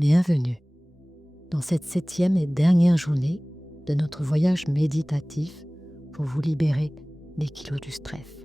Bienvenue dans cette 7e et dernière journée de notre voyage méditatif pour vous libérer des kilos du stress.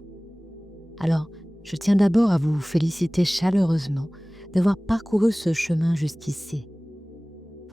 Alors, je tiens d'abord à vous féliciter chaleureusement d'avoir parcouru ce chemin jusqu'ici.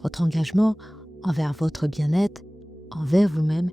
Votre engagement envers votre bien-être, envers vous-même,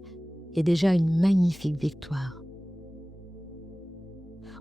est déjà une magnifique victoire.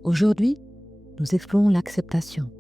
Aujourd'hui, nous explorons l'acceptation,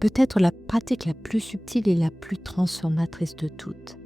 peut-être la pratique la plus subtile et la plus transformatrice de toutes.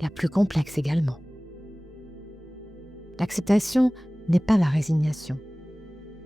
La plus complexe également. L'acceptation n'est pas la résignation.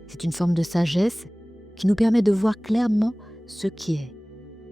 C'est une forme de sagesse qui nous permet de voir clairement ce qui est,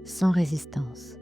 sans résistance.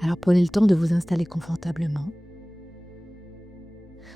Alors prenez le temps de vous installer confortablement,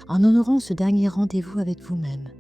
en honorant ce dernier rendez-vous avec vous-même.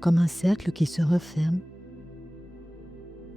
Comme un cercle qui se referme,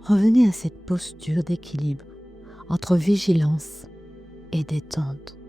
revenez à cette posture d'équilibre entre vigilance et détente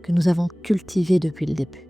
que nous avons cultivée depuis le début.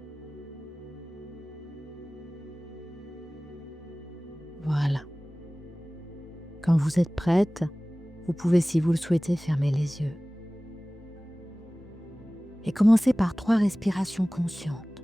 Voilà. Quand vous êtes prête, vous pouvez, si vous le souhaitez, fermer les yeux. Et commencer par 3 respirations conscientes,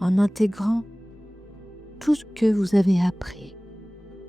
en intégrant tout ce que vous avez appris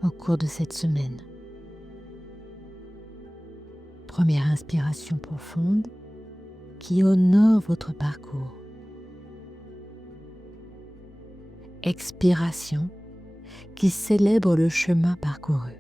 au cours de cette semaine. Première inspiration profonde qui honore votre parcours. Expiration qui célèbre le chemin parcouru.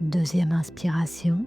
Deuxième inspiration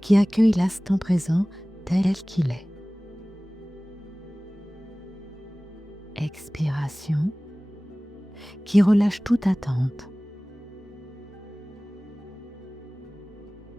qui accueille l'instant présent tel qu'il est. Expiration qui relâche toute attente.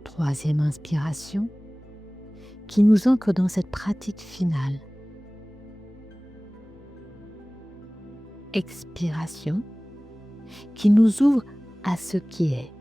Troisième inspiration qui nous ancre dans cette pratique finale. Expiration qui nous ouvre à ce qui est.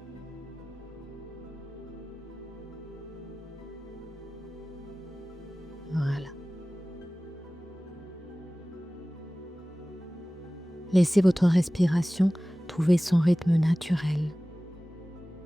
Voilà. Laissez votre respiration trouver son rythme naturel,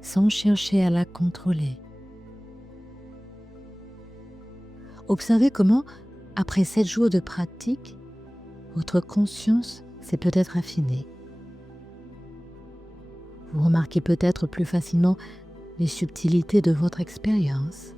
sans chercher à la contrôler. Observez comment, après 7 jours de pratique, votre conscience s'est peut-être affinée. Vous remarquez peut-être plus facilement les subtilités de votre expérience.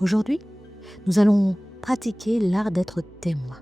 Aujourd'hui, nous allons pratiquer l'art d'être témoin.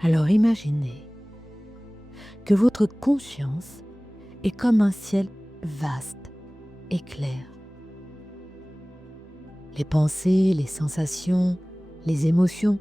Alors imaginez que votre conscience est comme un ciel vaste et clair. Les pensées, les sensations, les émotions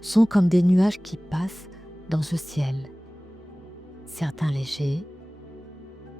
sont comme des nuages qui passent dans ce ciel, certains légers,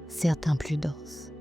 certains plus denses.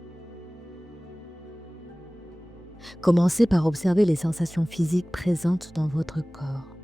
Commencez par observer les sensations physiques présentes dans votre corps,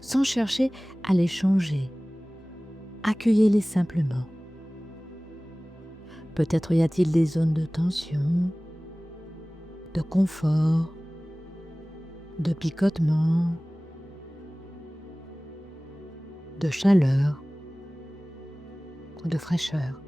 sans chercher à les changer. Accueillez-les simplement. Peut-être y a-t-il des zones de tension, de confort, de picotement, de chaleur, de fraîcheur.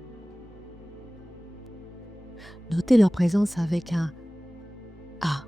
Notez leur présence avec un « Ah,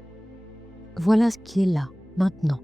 voilà ce qui est là, maintenant ».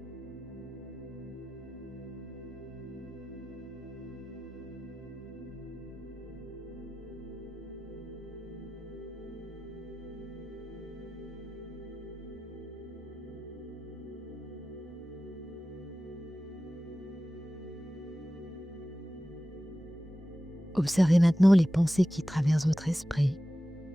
Observez maintenant les pensées qui traversent votre esprit.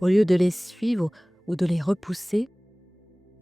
Au lieu de les suivre ou de les repousser,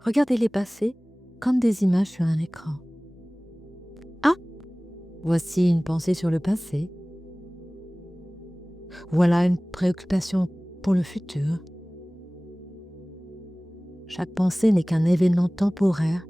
regardez-les passer comme des images sur un écran. Ah, voici une pensée sur le passé. Voilà une préoccupation pour le futur. Chaque pensée n'est qu'un événement temporaire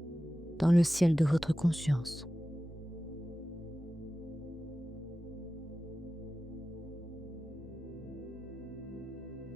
dans le ciel de votre conscience.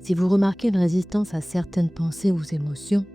Si vous remarquez une résistance à certaines pensées ou émotions,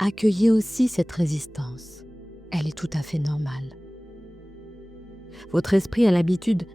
accueillez aussi cette résistance. Elle est tout à fait normale. Votre esprit a l'habitude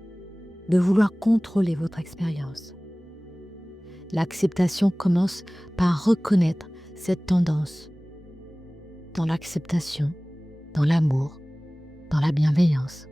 de vouloir contrôler votre expérience. L'acceptation commence par reconnaître cette tendance dans l'acceptation, dans l'amour, dans la bienveillance.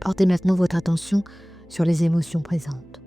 Portez maintenant votre attention sur les émotions présentes.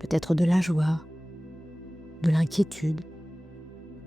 Peut-être de la joie, de l'inquiétude,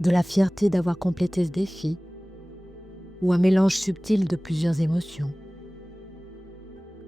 de la fierté d'avoir complété ce défi, ou un mélange subtil de plusieurs émotions.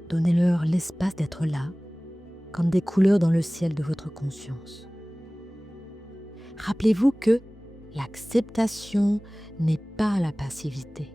Donnez-leur l'espace d'être là, comme des couleurs dans le ciel de votre conscience. Rappelez-vous que l'acceptation n'est pas la passivité.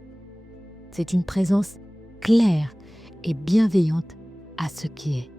C'est une présence claire et bienveillante à ce qui est.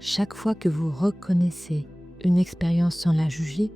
Chaque fois que vous reconnaissez une expérience sans la juger,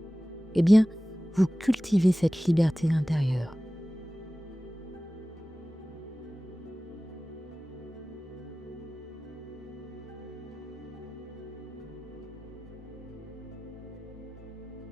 eh bien, vous cultivez cette liberté intérieure.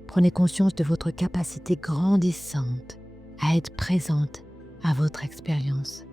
Prenez conscience de votre capacité grandissante à être présente à votre expérience.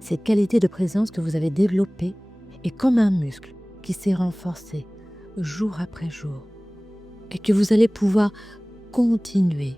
Cette qualité de présence que vous avez développée est comme un muscle qui s'est renforcé jour après jour et que vous allez pouvoir continuer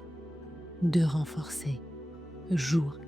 de renforcer jour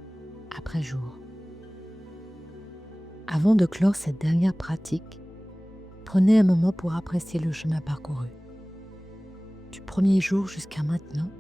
après jour. Avant de clore cette dernière pratique, prenez un moment pour apprécier le chemin parcouru. Du premier jour jusqu'à maintenant,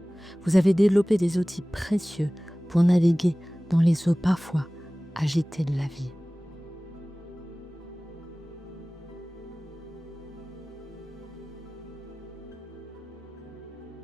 vous avez développé des outils précieux pour naviguer dans les eaux parfois agitées de la vie.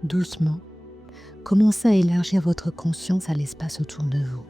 Doucement, commencez à élargir votre conscience à l'espace autour de vous.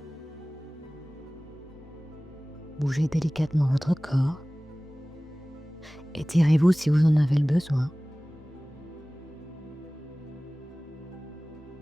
Bougez délicatement votre corps. Étirez-vous si vous en avez le besoin.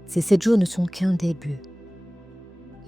Ces 7 jours ne sont qu'un début.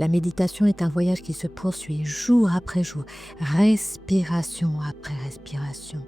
La méditation est un voyage qui se poursuit jour après jour, respiration après respiration.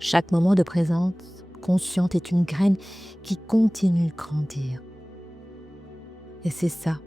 Chaque moment de présence consciente est une graine qui continue de grandir. Et c'est ça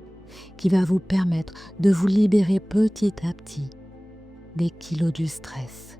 qui va vous permettre de vous libérer petit à petit des kilos du stress.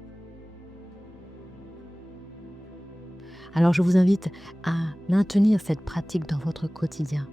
Alors je vous invite à maintenir cette pratique dans votre quotidien.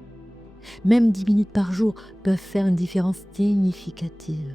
Même 10 minutes par jour peuvent faire une différence significative.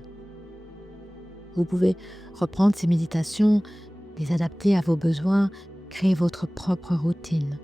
Vous pouvez reprendre ces méditations, les adapter à vos besoins, créer votre propre routine.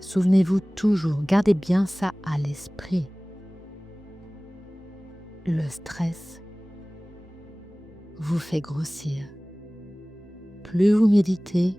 Souvenez-vous toujours, gardez bien ça à l'esprit. Le stress vous fait grossir. Plus vous méditez,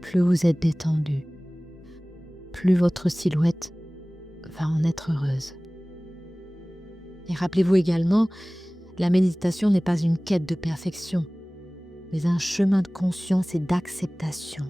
plus vous êtes détendu, plus votre silhouette va en être heureuse. Et rappelez-vous également, la méditation n'est pas une quête de perfection, mais un chemin de conscience et d'acceptation.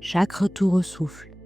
Chaque retour au souffle,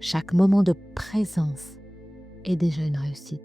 chaque moment de présence est déjà une réussite.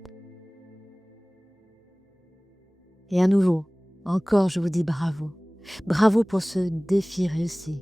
Et à nouveau, encore je vous dis bravo. Bravo pour ce défi réussi.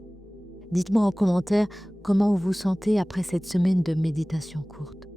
Dites-moi en commentaire comment vous vous sentez après cette semaine de méditation courte.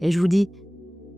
Et je vous dis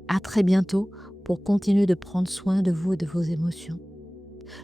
à très bientôt pour continuer de prendre soin de vous et de vos émotions.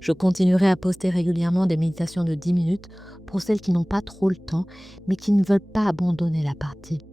Je continuerai à poster régulièrement des méditations de 10 minutes pour celles qui n'ont pas trop le temps, mais qui ne veulent pas abandonner la partie.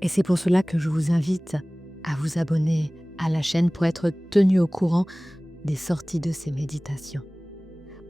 Et c'est pour cela que je vous invite à vous abonner à la chaîne pour être tenu au courant des sorties de ces méditations.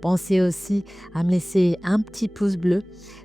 Pensez aussi à me laisser un petit pouce bleu,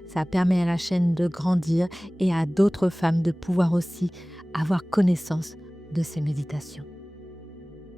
ça permet à la chaîne de grandir et à d'autres femmes de pouvoir aussi avoir connaissance de ces méditations.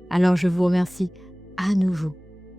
Alors je vous remercie à nouveau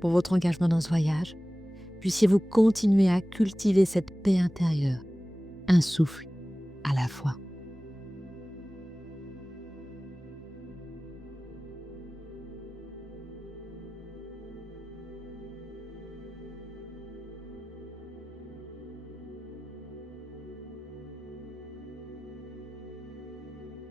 pour votre engagement dans ce voyage. puissiez-vous continuer à cultiver cette paix intérieure, un souffle à la fois.